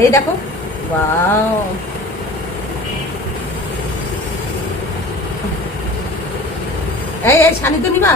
এই দেখো, ওয়াও, এই এই শানি তো নিবা।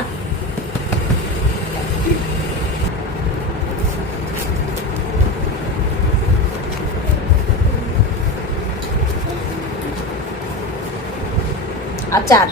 আচার,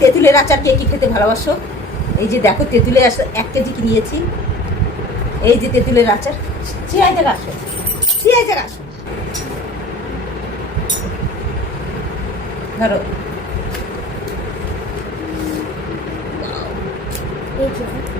তেঁতুলের আচার কে কি খেতে ভালোবাসো? এই যে দেখো তেঁতুলের আচার 1 কেজি কি নিয়েছি। এই যে তেঁতুলের আচার, চিয়াই জায়গা আসো, চিয়াই জায়গা আসো, ধরো।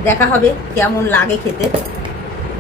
দেখা হবে কেমন লাগে খেতে।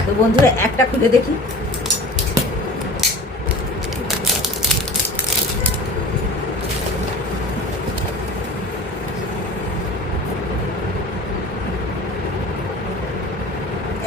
তো বন্ধুরা একটা খুলে দেখি।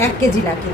এক কেজি নাকি?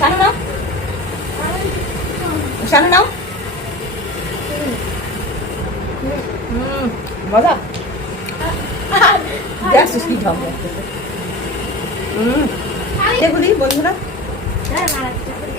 শানু নাও, শানু নাও। মজা, দেখছিস কি ঝম লাগতেছে। এগুলি বন্ধুরা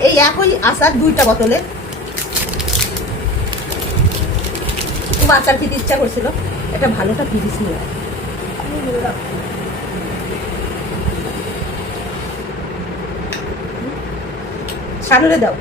এই একই আচার 2টা বোতলে। খুব আচার খেতে ইচ্ছা করছিল, একটা ভালোটা ফিরিস নিয়ে। শানুরে দাও।